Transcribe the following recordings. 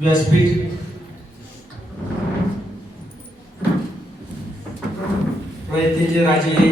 व्यासपीठ रयतेचे राजे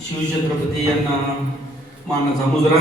शिवछत्रपती यांना मानाचा मुजरा,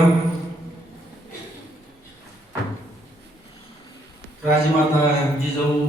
राजमाता जिजाऊ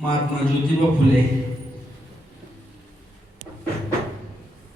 महात्मा ज्योतिबा फुले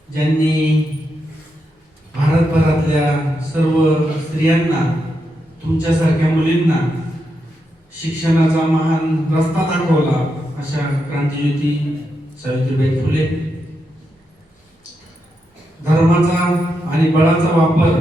ज्यांनी भारतभरातल्या सर्व स्त्रियांना, तुमच्यासारख्या मुलींना शिक्षणाचा महान रस्ता दाखवला अशा क्रांतिज्योती सावित्रीबाई फुले. धर्माचा आणि बळाचा वापर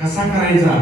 कसा करायचा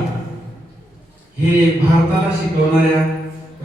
हे भारताला शिकवणाऱ्या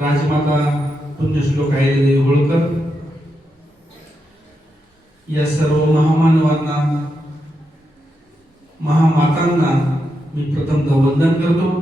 राजमाता पुण्यश्लोक अहिल्यादेवी होळकर या सर्व महामानवांना, महामातांना मी प्रथमतः वंदन करतो.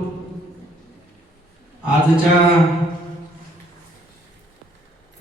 आजच्या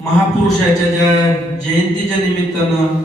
महापुरुषाच्या ज्या जयंतीच्या निमित्तानं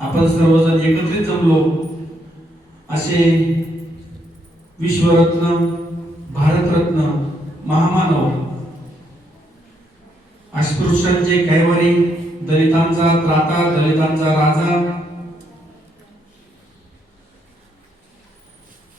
आपण सर्वजण एकत्रित जमलो, असे विश्वरत्न, भारतरत्न, महामानव, अस्पृश्यांचे कैवारी, दलितांचा त्राता, दलितांचा राजा,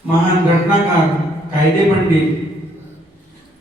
महान घटनाकार, कायदे पंडित,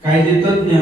कायदे तज्ञ,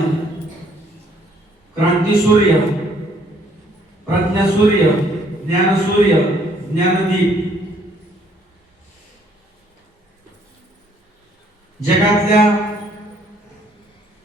क्रांती सूर्य, प्रज्ञा सूर्य, ज्ञान सूर्य, ज्ञानदीप, जगातल्या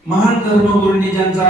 महान धर्मगुरूंनी ज्यांचा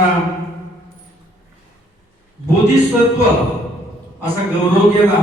बोधिसत्व असा गौरव केला,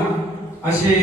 असे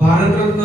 भारतरत्न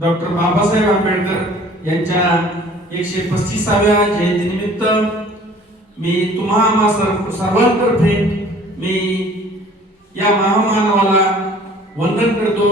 डॉक्टर बाबासाहेब आंबेडकर यांच्या 135व्या जयंतीनिमित्त मी तुम्हा सर्वांतर्फे मी या महामानवाला वंदन करतो,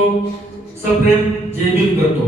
सप्रेम जय भीम करतो.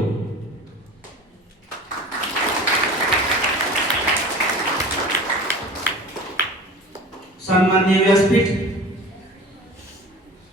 सन्माननीय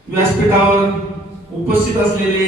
व्यासपीठावर उपस्थित असलेले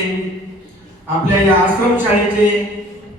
आपल्या या आश्रम शाळेचे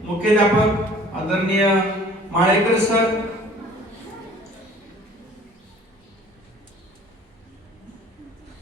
मुख्याध्यापक आदरणीय माळेकर सर,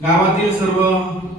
गावातील सर्व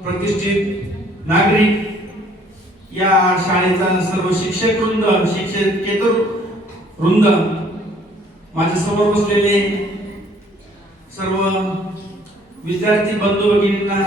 प्रतिष्ठित नागरिक, या शाळेचा सर्व शिक्षक वृंद, शिक्षकेतर वृंद, माझ्या समोर बसलेले सर्व विद्यार्थी बंधू भगिनींना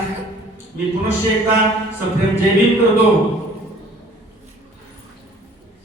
मी पुनश्च एकदा सप्रेम जय भीम करतो.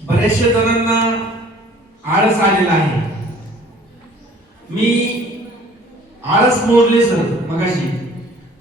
बऱ्याचशा जणांना आळस आलेला आहे. मी आळस मोडले सर मगाशी,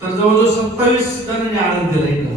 तर जवळजवळ 27 जणांनी आळस दिला इथं.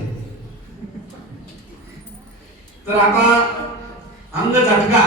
तर आता अंग झटका.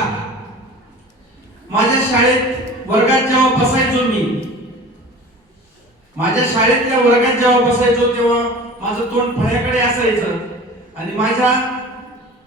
माझ्या शाळेत वर्गात जेव्हा बसायचो मी, माझ्या शाळेतल्या वर्गात जेव्हा बसायचो तेव्हा माझं तोंड फळ्याकडे असायचं आणि माझ्या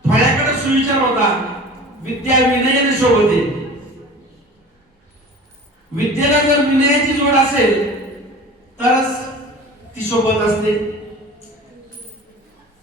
फळ्याकडे सुविचार होता, विद्या विनयने शोभते. विद्येला जर विनयाची जोड असेल तरच ती शोभत असते.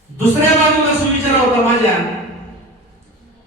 दुसऱ्या बाजूला सुविचार होता माझ्या,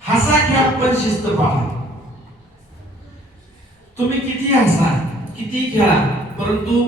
हसा खेळा पण शिस्त पाळा. तुम्ही किती हसा, किती खेळा, परंतु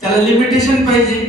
त्याला लिमिटेशन पाहिजे,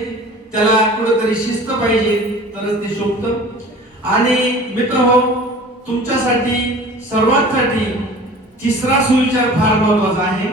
त्याला कुठेतरी शिस्त पाहिजे, तरच ते शोभतं. आणि मित्रहो, तुमच्यासाठी सर्वांसाठी तिसरा सुविचार फार महत्वाचा आहे,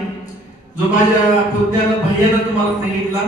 जो माझ्या पुण्यानं भैयानं तुम्हाला सांगितला.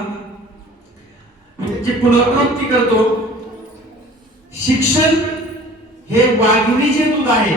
त्याची पुनरावृत्ती करतो. शिक्षण हे वाघिणीचे दूध आहे.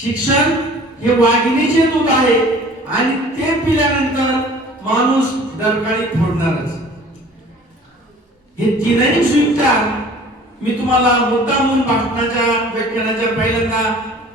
शिक्षण हे वाघिणीचे दूध आहे आणि ते पिल्यानंतर माणूस डरकाळी फोडणारच. हे तीनही सुविचार मी तुम्हाला मुद्दामून भाषणाच्या व्याख्यानाच्या पहिल्यांदा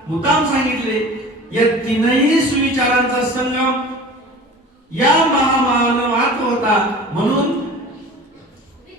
मुद्दाम सांगितले. या तीनही सुविचारांचा संगम या महामानवात होता. म्हणून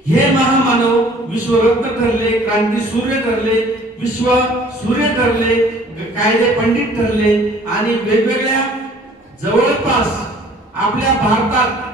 हे महामानव विश्वरत्न ठरले, क्रांती सूर्य ठरले, विश्व सूर्य ठरले, कायदे पंडित ठरले आणि वेगवेगळ्या जवळपास आपल्या भारतात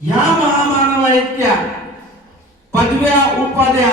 ह्या महामानवा इतक्या पदव्या उपाध्या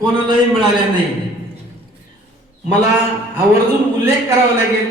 कोणालाही मिळाल्या नाही. मला आवर्जून उल्लेख करावा लागेल.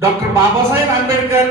डॉक्टर बाबासाहेब आंबेडकर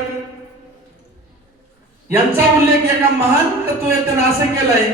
यांचा उल्लेख एका महान तत्ववेत्याने असं केलंय,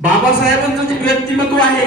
बाबासाहेबांचं जे व्यक्तिमत्व आहे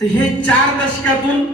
तर हे 4 दशकातून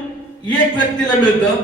एक व्यक्तीला मिळतं,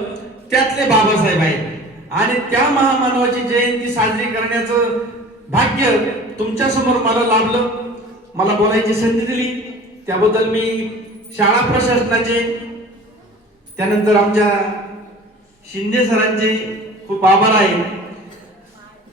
त्यातले बाबासाहेब आहेत. आणि त्या महामानवाची जयंती साजरी करण्याचं भाग्य तुमच्या समोर मला लाभलं. मला बोलायची संधी दिली त्याबद्दल मी शाळा प्रशासनाचे, त्यानंतर आमच्या शिंदे सरांचे खूप आभार आहे.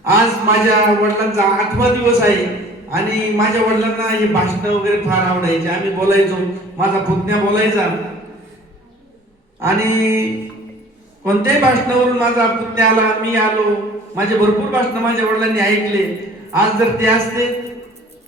आज माझ्या वडिलांचा 8वा दिवस आहे आणि माझ्या वडिलांना हे भाषण वगैरे फार आवडायचे. आम्ही बोलायचो, माझा पुतण्या बोलायचा आणि कोणत्याही भाषणावरून माझा पुतण्या आला, मी आलो, माझे भरपूर भाषण माझ्या वडिलांनी ऐकले. आज जर ते असते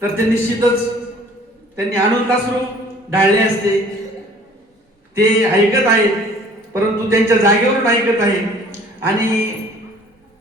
तर ते निश्चितच त्यांनी आनंदाश्रू ढाळले असते. ते ऐकत आहेत, परंतु त्यांच्या जागेवरून ऐकत आहेत. आणि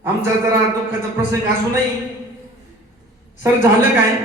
आमचा जरा दुःखाचा प्रसंग असूनही सर झालं काय,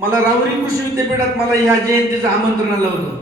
मला राहुरी कृषी विद्यापीठात मला ह्या जयंतीचं आमंत्रण आलं होतं.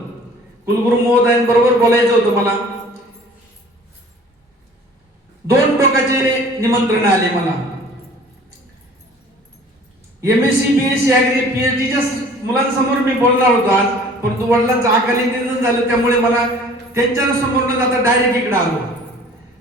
कुलगुरू महोदयांबरोबर बोलायचं होतं मला. 2 टोकाचे निमंत्रण आले मला. MSc BSc ऍग्री PhDच्या मुलांसमोर मी बोलणार होतो आज, परंतु वडिलांचं अकाली निधन झालं त्यामुळे मला त्यांच्या समोर न जाता डायरेक्ट इकडे आलो.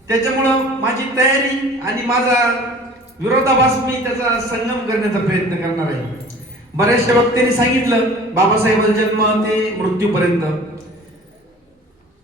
त्याच्यामुळं माझी तयारी आणि माझा विरोधाभास मी त्याचा संगम करण्याचा प्रयत्न करणार आहे. बऱ्याचशा वक्त्यांनी सांगितलं बाबासाहेबांचा जन्म ते मृत्यूपर्यंत.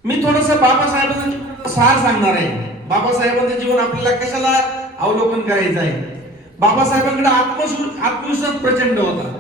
मी थोडस बाबासाहेबांचं सार सांगणार आहे. बाबासाहेबांचं जीवन आपल्याला कशाला अवलोकन करायचं आहे. बाबासाहेबांकडे आत्मविश्वास प्रचंड होता.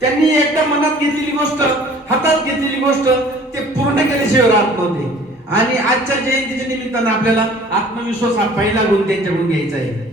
त्यांनी एकदा मनात घेतलेली गोष्ट, हातात घेतलेली गोष्ट ते पूर्ण केल्याशिवाय राहत नव्हते. आणि आजच्या जयंतीच्या निमित्तानं आपल्याला आत्मविश्वास हा पहिला गुण त्यांच्याकडून घ्यायचा आहे.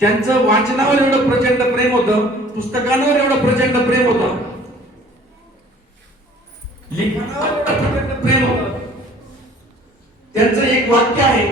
त्यांचं वाचनावर एवढं प्रचंड प्रेम होतं, पुस्तकांवर एवढं प्रचंड प्रेम होतं, लिखाणावर एवढं प्रचंड प्रेम होतं. त्यांचं एक वाक्य आहे,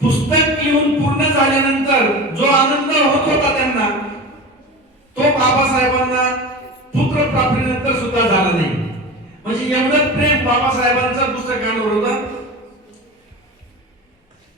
पुस्तक लिहून पूर्ण झाल्यानंतर जो आनंद होत होता त्यांना, तो बाबासाहेबांना पुत्र प्राप्तीनंतर सुद्धा झाला नाही. म्हणजे एवढं प्रेम बाबासाहेबांचं पुस्तकांवर होतं.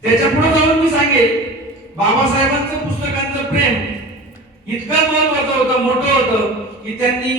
त्याच्या पुढे जाऊन मी सांगेन, बाबासाहेबांचं पुस्तकांचं प्रेम इतकं महत्वाचं होतं, मोठं होतं की त्यांनी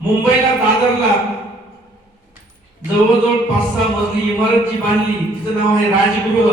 मुंबईला दादरला जवळजवळ 5-6 मजली इमारत जी बांधली, तिचं नाव आहे राजगृह.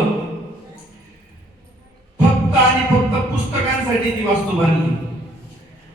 फक्त आणि फक्त पुस्तकांसाठी ती वास्तू बांधली.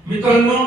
मित्रांनो,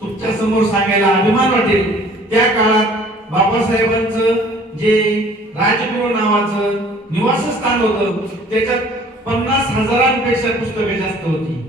तुमच्या समोर सांगायला अभिमान वाटेल, त्या काळात बाबासाहेबांचं जे राजगृह नावाचं निवासस्थान होतं त्याच्यात 50,000पेक्षा पुस्तकं जास्त होती.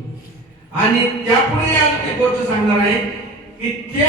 आणि त्यापुढे एक गोष्ट सांगणार आहे की ते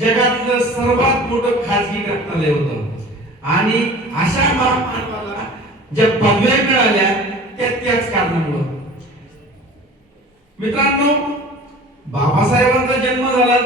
जगातलं सर्वात मोठं खाजगी ग्रंथालय होतं. आणि अशा महामानवाला ज्या पदव्या मिळाल्या त्याच कारणामुळे. मित्रांनो, बाबासाहेबांचा जन्म झाला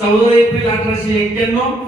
14 एप्रिल 1891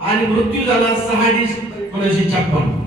आणि मृत्यू झाला 6 डिसेंबर 1956.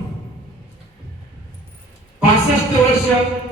65 वर्ष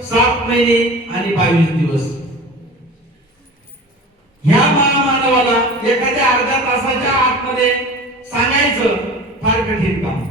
7 महिने आणि 22 दिवस. ह्या महामानवाला एखाद्या अर्ध्या तासाच्या आतमध्ये सांगायचं फार कठीण काम.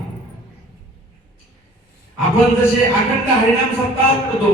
आपण जसे अखंड हरिनाम सप्ताह करतो,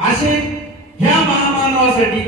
असे ह्या महामानवासाठी,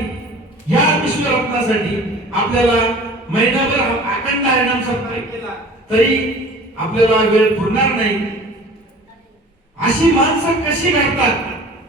ह्या विश्वरत्नासाठी आपल्याला महिनाभर अखंड हरिनाम सप्ताह केला तरी आपल्याला वेळ पुरणार नाही. अशी माणसं कशी घडतात,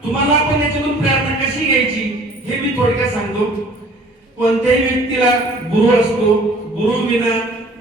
तुम्हाला पण याच्यातून प्रेरणा कशी घ्यायची हे मी थोडक्यात सांगतो. कोणत्याही व्यक्तीला गुरु असतो, गुरु विना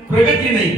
प्रगती नाही.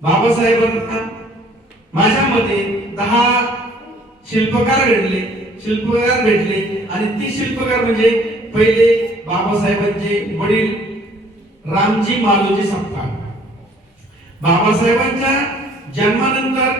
बाबासाहेबांना माझ्या मते 10 शिल्पकार भेटले आणि ती शिल्पकार म्हणजे पहिले बाबासाहेबांचे वडील रामजी मालोजी सपकाळ. बाबासाहेबांच्या जन्मानंतर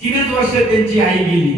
3च वर्ष त्यांची आई गेली.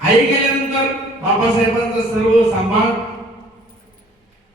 आई गेल्यानंतर बाबासाहेबांचा सर्व सांभाळ,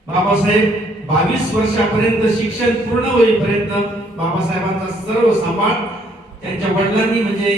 बाबासाहेब 22 वर्षापर्यंत शिक्षण पूर्ण होईपर्यंत बाबासाहेबांचा सर्व सांभाळ त्यांच्या वडिलांनी म्हणजे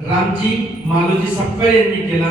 रामजी मालोजी सपकाळ यांनी केला.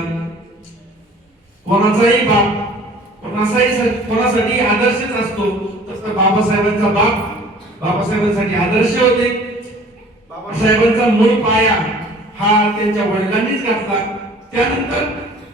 कोणाचाही बाप कोणासाठी आदर्शच असतो, तर तसं बाबासाहेबांचा बाप बाबासाहेबांसाठी आदर्श होते. बाबासाहेबांचा मूळ पाया हा त्यांच्या वडिलांनीच घातला. त्यानंतर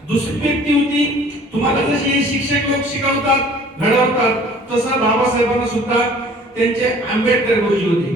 दुसरी व्यक्ती होती, तुम्हाला जसे हे शिक्षक लोक शिकवतात घडवतात तसं बाबासाहेबांना सुद्धा त्यांचे आंबेडकर गुरुजी होते.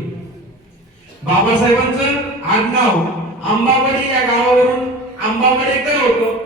बाबासाहेबांचं आडनाव आंबावडे या गावावरून आंबावडेकर होतं.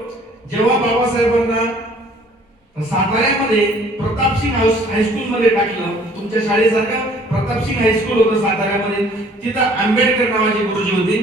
जेव्हा बाबासाहेबांना साताऱ्यामध्ये प्रतापसिंग हायस्कूल मध्ये टाकलं, तुमच्या शाळेसारखं प्रतापसिंग हायस्कूल होतं साताऱ्यामध्ये, तिथं आंबेडकर नावाचे गुरुजी होते.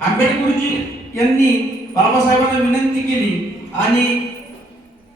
आंबेडकर गुरुजी यांनी बाबासाहेबांना विनंती केली आणि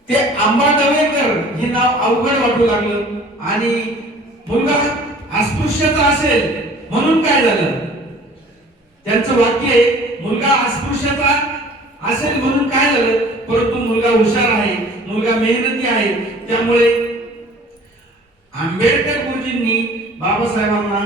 ते आंबाडवेकर हे नाव अवघड वाटू लागलं आणि मुलगा अस्पृश्याचा असेल म्हणून काय झालं, त्यांचं वाक्य आहे मुलगा अस्पृश्याचा असेल म्हणून काय झालं, परंतु मुलगा हुशार आहे, मुलगा मेहनती आहे. त्यामुळे आंबेडकर गुरुजींनी बाबासाहेबांना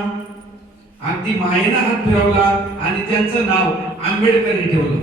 अगदी मायेनं हात फिरवला आणि त्यांचं नाव आंबेडकर हे ठेवलं.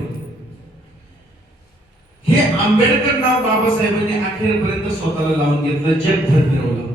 हे आंबेडकर नाव बाबासाहेबांनी अखेरपर्यंत स्वतःला लावून घेतलं, जगभर फिरवलं.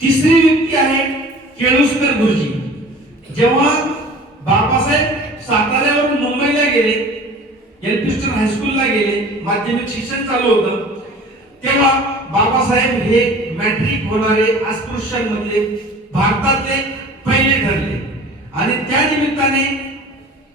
तिसरी व्यक्ती आहे केळुसकर गुरुजी. जेव्हा बाबासाहेब साताऱ्यावरून मुंबईला गेले, एल्फिस्टन हायस्कूलला गेले, माध्यमिक शिक्षण चालू होतं, तेव्हा बाबासाहेब हे मॅट्रिक होणारे अस्पृश्यांमधले भारतातले पहिले ठरले आणि त्या निमित्ताने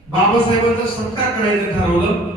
बाबासाहेबांचा सत्कार करायचं ठरवलं.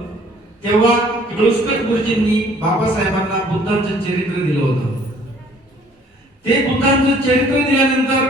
तेव्हा केळुसकर गुरुजींनी बाबासाहेबांना बुद्धांचं चरित्र दिलं होतं. ते बुद्धांचं चरित्र दिल्यानंतर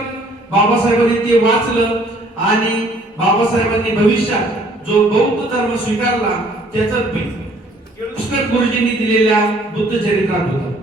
बाबासाहेबांनी ते वाचलं आणि बाबासाहेबांनी भविष्यात जो बौद्ध धर्म स्वीकारला त्याचं केळुसकर गुरुजींनी दिलेल्या बुद्ध चरित्रात होतं.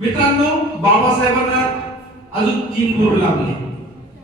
मित्रांनो, बाबासाहेबांना अजून 3 गुरु लाभले.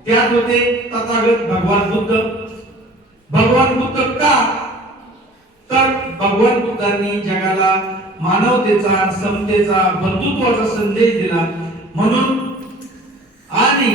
त्यात होते तथागत भगवान बुद्ध. भगवान बुद्ध का, तर भगवान बुद्धांनी जगाला मानवतेचा, समतेचा, बंधुत्वाचा संदेश दिला म्हणून. आणि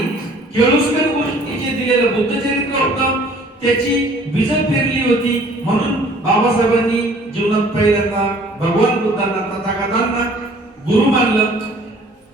केळुसकर गुरुजींनी जे दिलेलं बुद्ध चरित्र होतं त्याची बीज पेरली होती म्हणून बाबासाहेबांनी जीवनात पहिल्यांदा भगवान बुद्धांना, तथागतांना गुरु मानलं.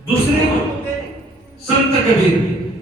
दुसरे होते संत कबीर.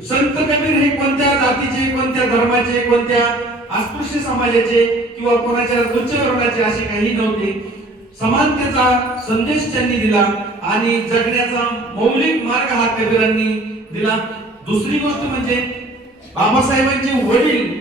संत कबीर हे कोणत्या जातीचे, कोणत्या धर्माचे, कोणत्या अस्पृश्य समाजाचे किंवा कोणाच्या उच्च वर्णाचे असे काही नव्हते. समानतेचा संदेश त्यांनी दिला आणि जगण्याचा मौलिक मार्ग हा कबीरांनी दिला. दुसरी गोष्ट म्हणजे बाबासाहेबांचे वडील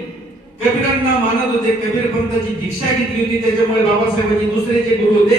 कबीरांना मानत होते, कबीर पंथाची दीक्षा घेतली होती, त्याच्यामुळे बाबासाहेबांचे दुसरे जे गुरु होते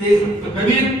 ते कबीर.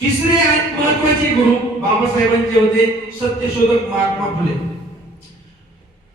तिसरे आणि महत्त्वाचे गुरु बाबासाहेबांचे होते सत्यशोधक महात्मा फुले.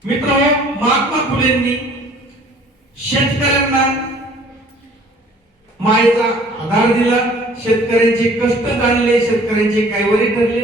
मित्रांनो, महात्मा फुलेंनी शेतकऱ्यांना मायेचा आधार दिला, शेतकऱ्यांचे कष्ट जाणले, शेतकऱ्यांचे कैवारी ठरले.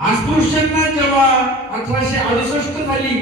अस्पृश्यांना जेव्हा 1868 साली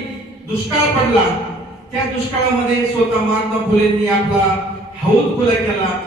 दुष्काळ पडला, त्या दुष्काळामध्ये स्वतः महात्मा फुलेंनी आपला हौद खुला केला.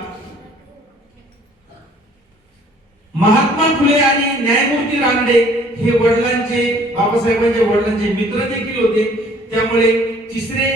महात्मा फुले आणि न्यायमूर्ती रानडे हे वडिलांचे, बाबासाहेबांच्या वडिलांचे मित्र देखील होते. त्यामुळे तिसरे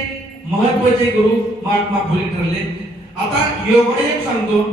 महत्वाचे गुरु महात्मा फुले ठरले. आता योगायोग सांगतो,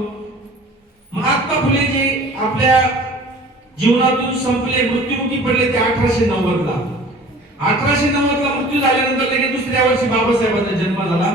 महात्मा फुले जे आपल्या जीवनातून संपले, मृत्युमुखी पडले ते 1890 ला. 1890 ला मृत्यू झाल्यानंतर लगेच दुसऱ्या वर्षी बाबासाहेबांचा जन्म झाला.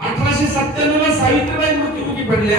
1897 ला सावित्रीबाई मृत्युमुखी पडल्या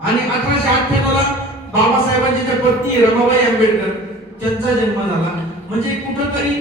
आणि 1898 ला बाबासाहेबांची ज्या पत्नी रमाबाई आंबेडकर त्यांचा जन्म झाला. म्हणजे कुठंतरी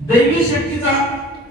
दैवी शक्तीचा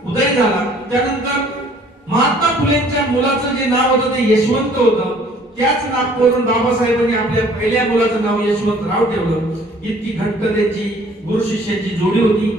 उदय झाला. त्यानंतर महात्मा फुलेंच्या मुलाचं जे नाव होतं ते यशवंत होतं. त्याच नावावरून बाबासाहेबांनी आपल्या पहिल्या मुलाचं नाव यशवंतराव ठेवलं. इतकी घट्ट त्यांची गुरु शिष्याची जोडी होती.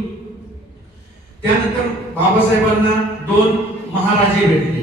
त्यानंतर बाबासाहेबांना 2 महाराजे भेटले.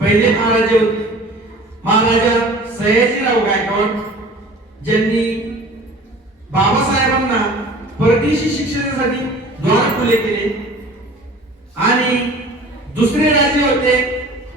पहिले महाराजे महाराजा सयाजीराव गायकवाड, ज्यांनी बाबासाहेबांना परदेशी शिक्षणासाठी द्वार खुले केले. आणि दुसरे राजे होते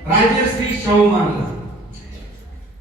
राजश्री शाहू महाराज.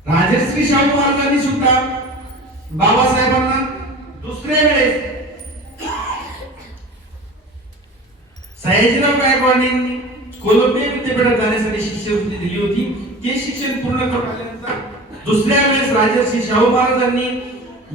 राजश्री शाहू महाराजांनी सुद्धा बाबासाहेबांना दुसऱ्या वेळेस सयाजीराव गायकवाडांनी कोलंबिया विद्यापीठात जाण्यासाठी शिष्यवृत्ती दिली होती. ते शिक्षण पूर्ण करून आल्यानंतर दुसऱ्या वेळेस राजर्षी शाहू महाराजांनी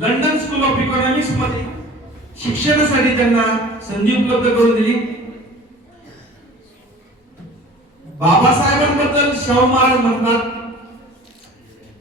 लंडन स्कूल ऑफ इकॉनॉमिक्स मध्ये शिक्षणासाठी त्यांना संधी उपलब्ध करून दिली. बाबासाहेबांबद्दल शाहू महाराज म्हणतात,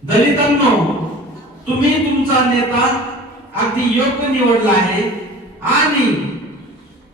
दलितांनो, तुम्ही तुमचा नेता अगदी योग्य निवडला आहे आणि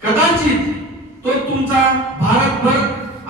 कदाचित तो तुमचा भारतभर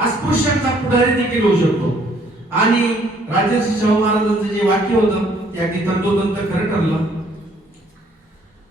अस्पृश्यांचा पुढारी देखील होऊ शकतो. आणि राजर्षी शाहू महाराजांचं जे वाक्य होतं ते अगदी तंतोतंत खरं ठरलं.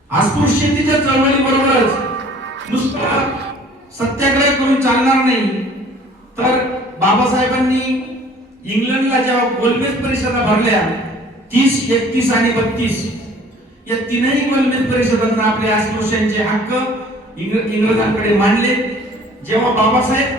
अस्पृश्यतेच्या चळवळी बरोबरच नुसतं सत्याग्रह करून चालणार नाही, तर बाबासाहेबांनी इंग्लंडला जेव्हा गोलमेज परिषदा भरल्या 30, 31 आणि 32 या तीनही गोलमेज परिषदांना आपल्या अस्पृश्यांचे हक्क इंग्रजांकडे मांडले. जेव्हा बाबासाहेब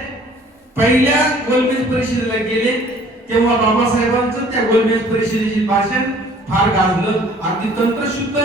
पहिल्या गोलमेज परिषदेला गेले तेव्हा बाबासाहेबांचं त्या गोलमेज परिषदेचे भाषण फार गाजलं. अगदी तंत्रशुद्ध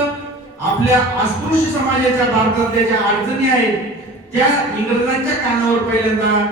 आपल्या अस्पृश्य समाजाच्या भारतातल्या ज्या अडचणी आहेत त्या इंग्रजांच्या कानावर पहिल्यांदा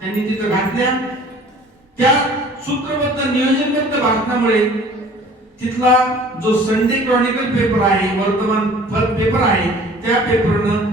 त्यांनी तिथं घातल्या. त्या सूत्रबद्ध नियोजनबद्ध भाषणामुळे तिथला जो संडे क्रॉनिकल पेपर आहे, वर्तमान पेपर आहे, त्या पेपरनं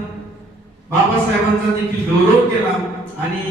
बाबासाहेबांचा देखील गौरव केला. आणि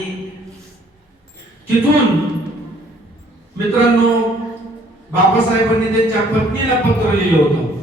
तिथून मित्रांनो बाबासाहेबांनी त्यांच्या पत्नीला पत्र लिहिलं होतं.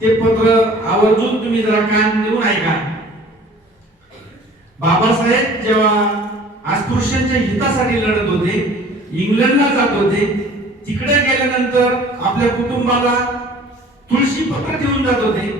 ते पत्र आवर्जून तुम्ही जरा कान देऊन ऐका. बाबासाहेब जेव्हा अस्पृश्यांच्या हितासाठी लढत होते, इंग्लंडला जात होते, तिकडे गेल्यानंतर आपल्या कुटुंबाला तुळशी पत्र ठेवून जात होते,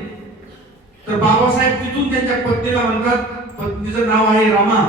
तर बाबासाहेब तिथून त्यांच्या पत्नीला म्हणतात, पत्नीचं नाव आहे रमा.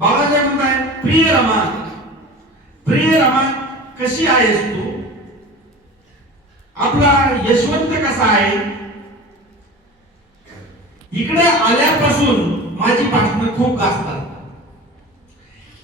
बाबासाहेब म्हणतात, प्रिय रमा, प्रिय रमा, कशी आहेस तू? आपला यशवंत कसा आहे? इकडे आल्यापासून माझी भाषणं खूप गाजतात.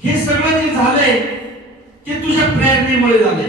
हे सगळं जे झालंय ते तुझ्या प्रेरणेमुळे झालंय.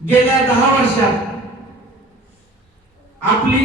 गेल्या 10 वर्षात आपली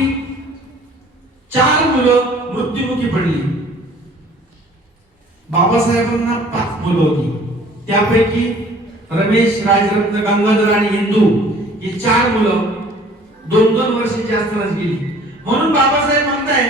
4 मुलं मृत्युमुखी पडली. बाबासाहेबांना 5 मुलं होती. त्यापैकी रमेश, राजरत्न, गंगाधर आणि इंदू ही 4 मुलं 2-2 वर्षाची असतानाच गेली. म्हणून बाबासाहेब म्हणताय,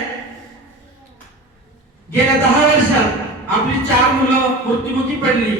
गेल्या 10 वर्षात आपली 4 मुलं मृत्युमुखी पडली,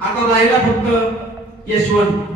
आता राहिला फक्त यशवंत.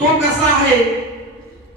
तो कसा आहे,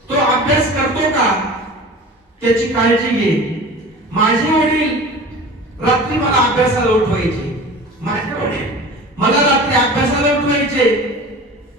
तो अभ्यास करतो का, त्याची काळजी घे. माझे वडील रात्री मला अभ्यासाला उठवायचे. माझे वडील मला रात्री अभ्यासाला उठवायचे.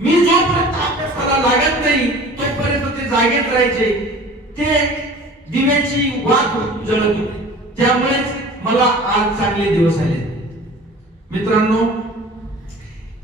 मी जोपर्यंत अभ्यासाला लागत नाही तोपर्यंत ते जागेत राहायचे. ते दिव्याची वात जळत होते. त्यामुळेच मला आज चांगले दिवस आले. मित्रांनो,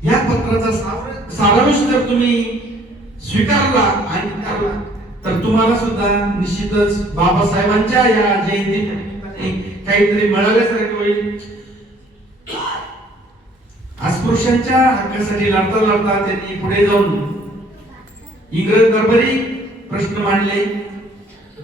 या पत्राचा सारांश जर तुम्ही स्वीकारला आणि तर तुम्हाला सुद्धा निश्चितच बाबासाहेबांच्या या जयंती काहीतरी मिळाल्यासारखे होईल. अस्पृश्यांच्या हक्कासाठी लढता लढता त्यांनी पुढे जाऊन इंग्रज दरबारी प्रश्न मांडले.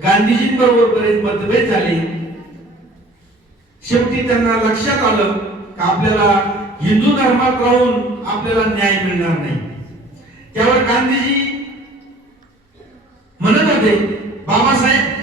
गांधीजींबरोबर बरेच मतभेद झाले. शेवटी त्यांना लक्षात आलं की आपल्याला हिंदू धर्मात राहून आपल्याला न्याय मिळणार नाही. त्यावर गांधीजी म्हणत होते, बाबासाहेब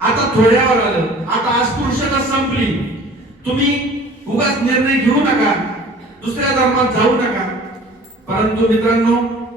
आता थोड्यावर आलं, आता अस्पृश्यता संपली, तुम्ही उगाच निर्णय घेऊ नका, दुसऱ्या धर्मात जाऊ नका. परंतु मित्रांनो,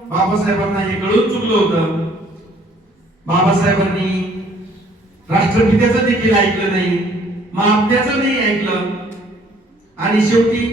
बाबासाहेबांना हे कळून चुकलं होतं. बाबासाहेबांनी राष्ट्रपित्याचं देखील ऐकलं नाही, महात्म्याचं नाही ऐकलं. आणि शेवटी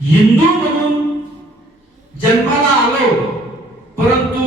हिंदू म्हणून जन्माला आलो, परंतु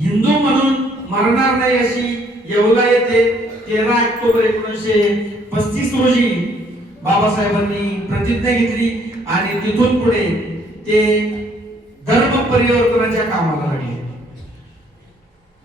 हिंदू म्हणून मरणार नाही अशी येवला येथे 13 ऑक्टोबर 1935 रोजी बाबासाहेबांनी प्रतिज्ञा घेतली. आणि तिथून पुढे ते धर्म परिवर्तनाच्या कामाला लागले.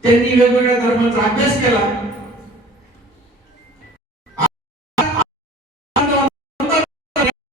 त्यांनी वेगवेगळ्या धर्मांचा अभ्यास केला.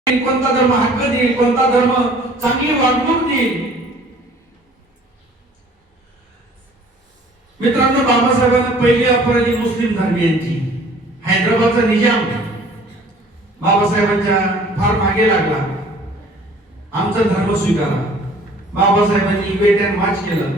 कोणता धर्म हक्क देईल, कोणता धर्म चांगली वागणूक देईल. मित्रांनो, बाबासाहेबांना पहिली अपराधी मुस्लिम धर्मीयांची. हैदराबादचा निजाम बाबासाहेबांच्या फार मागे लागला. आमचा धर्म स्वीकारा. बाबासाहेबांनी वेट अँड वॉच केलं.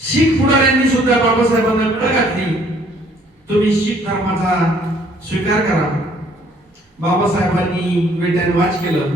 शीख पुढाऱ्यांनी सुद्धा बाबासाहेबांना कळ घातली, तुम्ही शीख धर्माचा स्वीकार करा. बाबासाहेबांनी वेट अँड वॉच केलं.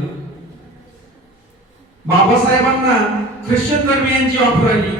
बाबासाहेबांना ख्रिश्चन धर्मीयांची ऑफर आली.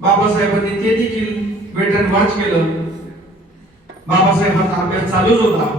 बाबासाहेबांनी ते देखील वेट अँड वॉच केलं. बाबासाहेबांचा अभ्यास चालूच होता.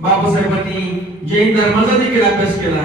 बाबासाहेबांनी जैन धर्माचा देखील अभ्यास केला.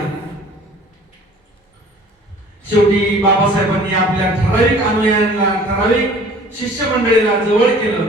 शेवटी बाबासाहेबांनी आपल्या ठराविक अनुयायांना, ठराविक शिष्यमंडळीला जवळ केलं.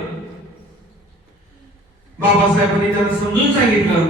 बाबासाहेबांनी त्यांना समजून सांगितलं,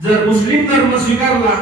जर मुस्लिम धर्म स्वीकारला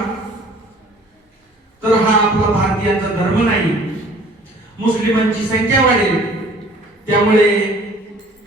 तर हा आपला भारतीयांचा धर्म नाही, मुस्लिमांची संख्या वाढेल, त्यामुळे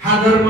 हा धर्म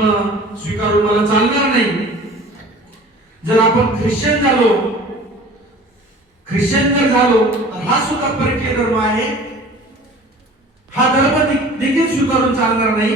स्वीकारून मला चालणार नाही. जर आपण ख्रिश्चन जर झालो तर हा सुद्धा परकीय धर्म आहे, हा धर्म देखील स्वीकारून चालणार नाही.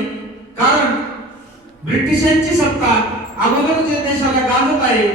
कारण ब्रिटिशांची सत्ता अगोदरच या देशाला गाजत आहे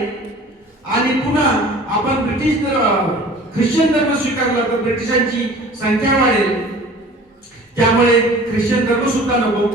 आणि पुन्हा आपण ख्रिश्चन धर्म स्वीकारला तर ब्रिटिशांची संख्या वाढेल, त्यामुळे ख्रिश्चन धर्म सुद्धा नको.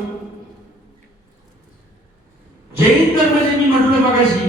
जैन धर्म जे मी म्हटलो मगाशी,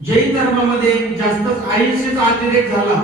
जैन धर्मामध्ये जास्तच अहिंसेचा अतिरेक झाला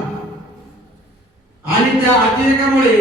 आणि त्या अतिरेकामुळे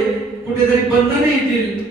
कुठेतरी बंधने येतील,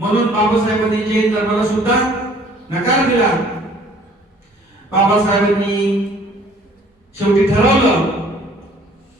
म्हणून बाबासाहेबांनी जैन धर्माला सुद्धा नकार दिला. बाबासाहेबांनी शेवटी ठरवलं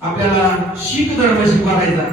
आपल्याला शीख धर्म स्वीकारायचा.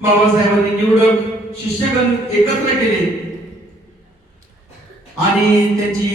बाबासाहेबांनी निवडक शिष्यगण एकत्र केले आणि त्यांची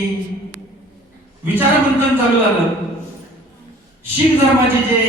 विचारमंथन चालू झालं. शीख धर्माचे जे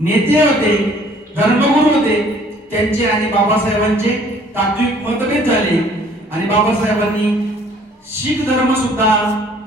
नेते होते, धर्मगुरू होते, त्यांचे आणि बाबासाहेबांचे तात्विक मतभेद झाले आणि बाबासाहेबांनी शीख धर्म सुद्धा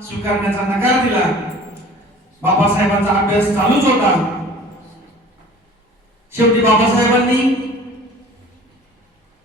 स्वीकारण्याचा नकार दिला. बाबासाहेबांचा अभ्यास चालूच होता. शेवटी बाबासाहेबांनी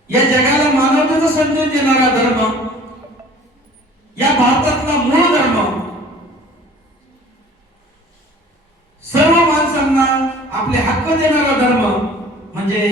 या जगाला मानवतेचा संदेश देणारा धर्म, या भारतातला मूळ धर्म, सर्व माणसांना आपले हक्क देणारा धर्म म्हणजे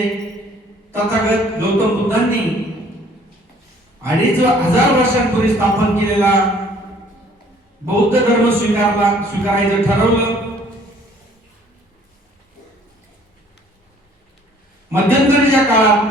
तथागत गौतम बुद्धांनी 2500 वर्षांपूर्वी स्थापन केलेला बौद्ध धर्म स्वीकारायचं ठरवलं. मध्यंतरीच्या काळात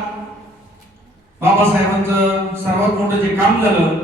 बाबासाहेबांचं सर्वात मोठं जे काम झालं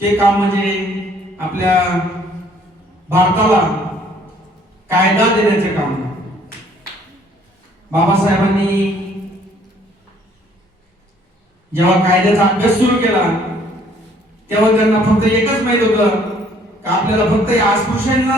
ते काम म्हणजे आपल्या भारताला कायदा देण्याचे काम. बाबासाहेबांनी जेव्हा कायद्याचा अभ्यास सुरू केला तेव्हा त्यांना फक्त एकच माहित होतं की आपल्याला फक्त या अस्पृश्यांना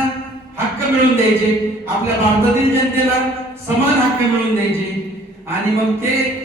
हक्क मिळवून द्यायचे, आपल्या भारतातील जनतेला समान हक्क मिळवून द्यायचे आणि मग ते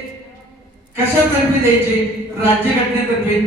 कशातर्फे द्यायचे, राज्यघटनेतर्फे.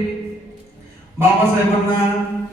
बाबासाहेबांना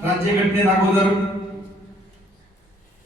राज्यघटनेत अगोदर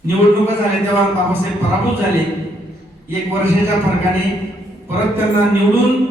निवडणुका झाल्या तेव्हा बाबासाहेब पराभूत झाले. 1 वर्षाच्या फरकाने परत त्यांना निवडून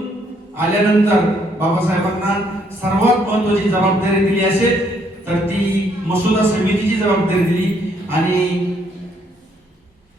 आल्यानंतर बाबासाहेबांना सर्वात महत्त्वाची जबाबदारी दिली असेल तर ती मसुदा समितीची जबाबदारी दिली. आणि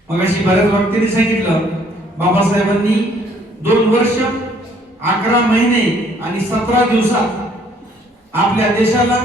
मगाशी बऱ्याच व्यक्तींनी सांगितलं, बाबासाहेबांनी 2 वर्ष 11 महिने आणि 17 दिवसात आपल्या देशाला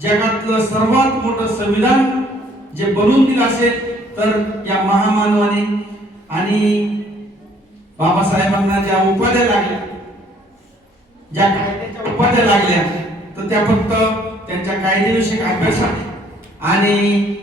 जगातलं सर्वात मोठं संविधान जे बनवून दिलं असेल तर या महामानवाने. आणि बाबासाहेबांना ज्या उपाध्या लागल्या, ज्या कायद्याच्या उपाध्या लागल्या तर त्या फक्त त्यांच्या कायदेविषयक अभ्यासाने आणि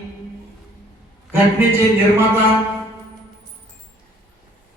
घटनेचे निर्माता,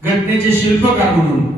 घटनेचे शिल्पकार म्हणून.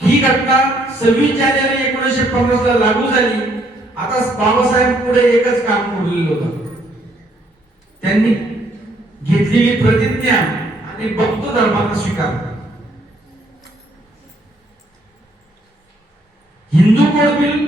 ही घटना 26 जानेवारी 1950 ला लागू झाली. आता बाबासाहेब पुढे एकच काम उरलेलं होतं. त्यांनी घेतलेली प्रतिज्ञा आणि बौद्ध धर्माचा स्वीकार. हिंदू कोड बिल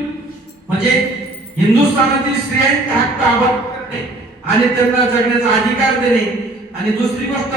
म्हणजे हिंदुस्थानातील स्त्रियांचे हक्क आबद्ध करणे आणि त्यांना जगण्याचा अधिकार देणे आणि दुसरी गोष्ट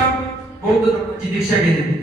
बौद्ध धर्माची दीक्षा घेणे.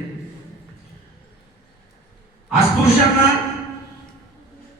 अस्पृश्यांना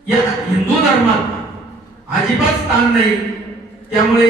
या हिंदू धर्मात अजिबात स्थान नाही. त्यामुळे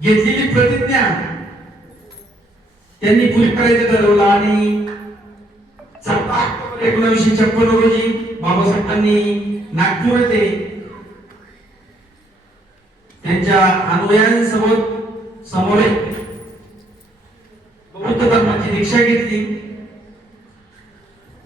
घेतलेली प्रतिज्ञा त्यांनी पुरी करायचं ठरवलं आणि 14 ऑक्टोबर 1956 रोजी बाबासाहेबांनी नागपूर येथे त्यांच्या अनुयायांसोबत समोर बौद्ध धर्माची दीक्षा घेतली.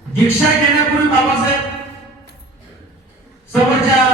दीक्षा घेण्यापूर्वी बाबासाहेब समोरच्या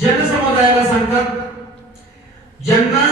जनसमुदायाला सांगतात, ज्यांना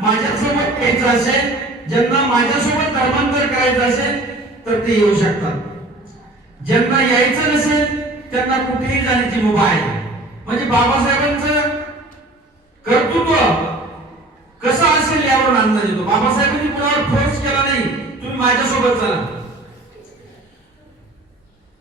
माझ्यासोबत यायचं असेल, ज्यांना माझ्यासोबत धर्मांतर करायचं असेल तर ते येऊ शकतात. ज्यांना यायचं नसेल त्यांना कुठेही जाण्याची मुभा आहे. म्हणजे बाबासाहेबांचं कर्तृत्व कसं असेल यावरून अंदाज येतो. बाबासाहेबांनी कुणावर फोर्स केला नाही, तुम्ही माझ्यासोबत चला.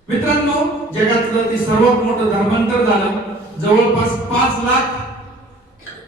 मित्रांनो, जगातलं ते सर्वात मोठं धर्मांतर झालं. जवळपास 5 लाख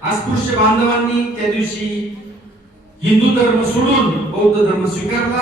अस्पृश्य बांधवांनी त्या दिवशी हिंदू धर्म सोडून बौद्ध धर्म स्वीकारला.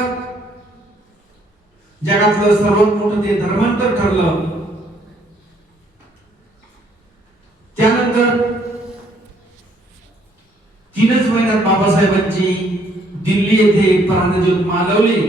जगातलं सर्वात मोठं ते धर्मांतर ठरलं. त्यानंतर 3च महिन्यात बाबासाहेबांची दिल्ली येथे प्राणज्योत मालवली.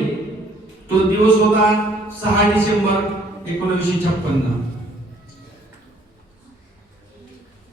तो दिवस होता 6 डिसेंबर 1956.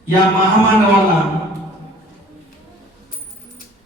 या महामानवाला,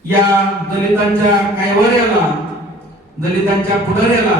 या दलितांच्या कैवाऱ्याला, दलितांच्या पुढाऱ्याला,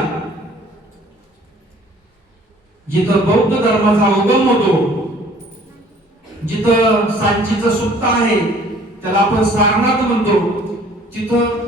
जिथं बौद्ध धर्माचा उगम होतो, जिथं सांचीचं सुप्त आहे, त्याला आपण सारनाथ म्हणतो, तिथं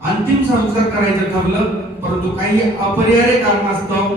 अंतिम संस्कार करायचं ठरलं. परंतु काही अपरिहार्य कारणास्तव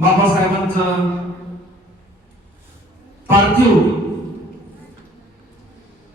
बाबासाहेबांचं पार्थिव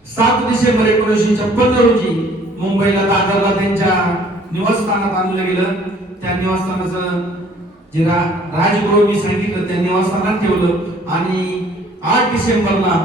7 डिसेंबर 1956 रोजी मुंबईला दादरला त्यांच्या निवासस्थानात आणलं गेलं. त्या निवासस्थानाचं जे राजगृह मी सांगितलं त्या निवासस्थानात ठेवलं आणि 8 डिसेंबरला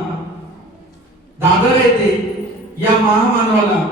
दादर येथे या महामानवाला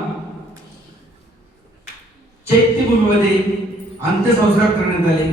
चैत्यभूमीमध्ये अंत्यसंस्कार करण्यात आले.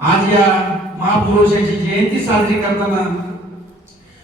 आज या महापुरुषाची जयंती साजरी करताना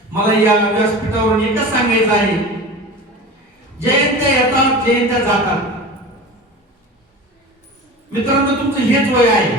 मला या व्यासपीठावरून एकच सांगायचं आहे, जयंत्या येतात, जयंत्या जातात. मित्रांनो, तुमचं हेच वय आहे.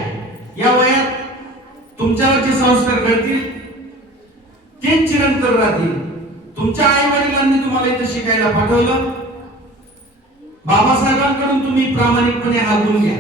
या वयात तुमच्यावरचे संस्कार घडतील, तेच चिरंतर राहतील. तुमच्या आई वडिलांनी तुम्हाला इथं शिकायला पाठवलं. बाबासाहेबांकडून तुम्ही प्रामाणिकपणे हा गुण घ्या.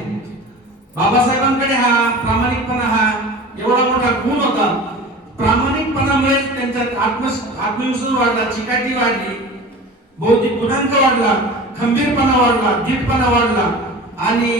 बाबासाहेबांकडे हा प्रामाणिकपणा हा एवढा मोठा गुण होता. प्रामाणिकपणामुळे त्यांच्यात आत्मविश्वास वाढला, चिकाटी वाढली, बौद्धिक गुणांक वाढला, खंबीरपणा वाढला, धीटपणा वाढला आणि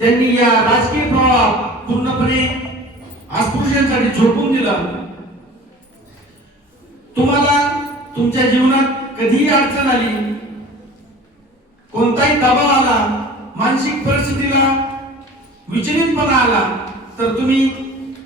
त्यांनी या राजकीय प्रवाहात पूर्णपणे अस्पृश्यांसाठी झोकून दिला. तुम्हाला तुमच्या जीवनात कधीही अडचण आली, कोणताही दबाव आला, मानसिक परिस्थितीला विचलितपणा आला तर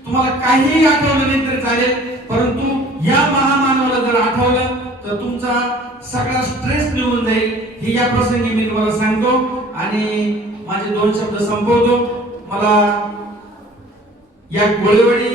तुम्हाला काहीही आठवलं नाही तरी चालेल, परंतु या महामानवाला जर आठवलं तर तुमचा सगळा स्ट्रेस निघून जाईल. हे या प्रसंगी मी तुम्हाला सांगतो आणि माझे 2 शब्द संपवतो. मला या कोळेवाडी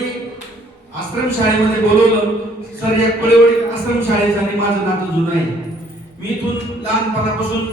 आश्रमशाळेमध्ये बोलवलं. सर, या कोळेवाडी आश्रमशाळेचं आणि माझं नातं जुनं आहे. मी इथून लहानपणापासून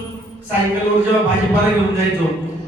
सायकलवर जेव्हा भाजीपाला घेऊन जायचो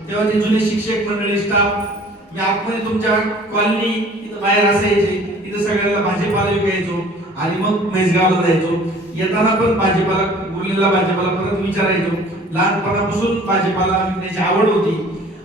तेव्हा ते जुने शिक्षक मंडळी, स्टाफ, मी आतमध्ये तुमच्या कॉलनी इथं बाहेर असायचे, तिथं सगळ्यांना भाजीपाला विकायचो आणि मग म्हैसगावला जायचो. येताना पण भाजीपाला, उरलेला भाजीपाला परत विचारायचो. लहानपणापासून भाजीपाला विकण्याची आवड होती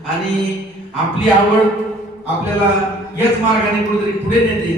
आणि आपली आवड आपल्याला याच मार्गाने कुठेतरी पुढे नेते.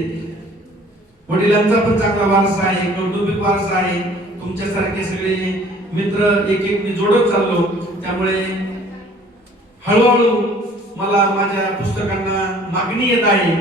वडिलांचा पण चांगला वारसा आहे, कौटुंबिक वारसा आहे. तुमच्यासारखे सगळे मित्र एक एक मी जोडत चाललो. त्यामुळे हळूहळू मला माझ्या पुस्तकांना मागणी येत आहे,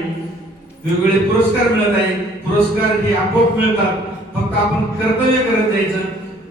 वेगवेगळे पुरस्कार मिळत आहे. पुरस्कार हे आपोआप मिळतात, फक्त आपण कर्तव्य करत जायचं.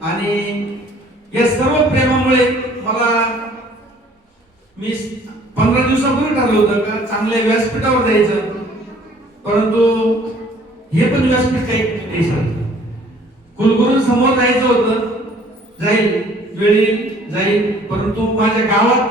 आणि या सर्व प्रेमामुळे मी 15 दिवसापूर्वी ठरलं होतं का चांगल्या व्यासपीठावर जायचं, परंतु हे पण व्यासपीठ काही नाही सर. कुलगुरू समोर जायचं होतं, जाईल, परंतु माझ्या गावात,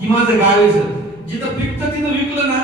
ही माझं गाव आहे सर, जिथं पिकतं तिथं विकलं ना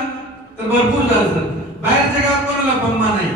तर भरपूर झालं सर. बाहेरच्या गावात कोणाला पम्मा नाही,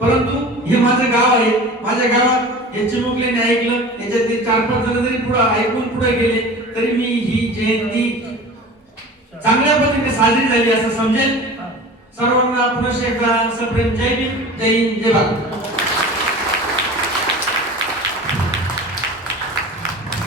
परंतु हे माझं गाव आहे. माझ्या गावात हे चिमुकल्याने ऐकलं, याच्यातले 4-5 जण जरी पुढे ऐकून पुढे गेले तरी मी ही जयंती चांगल्या पद्धतीने साजरी झाली असं समजेल. सर्वांना पुन्हा एकदा सप्रेम जय भीम, जय हिंद, जय भारत.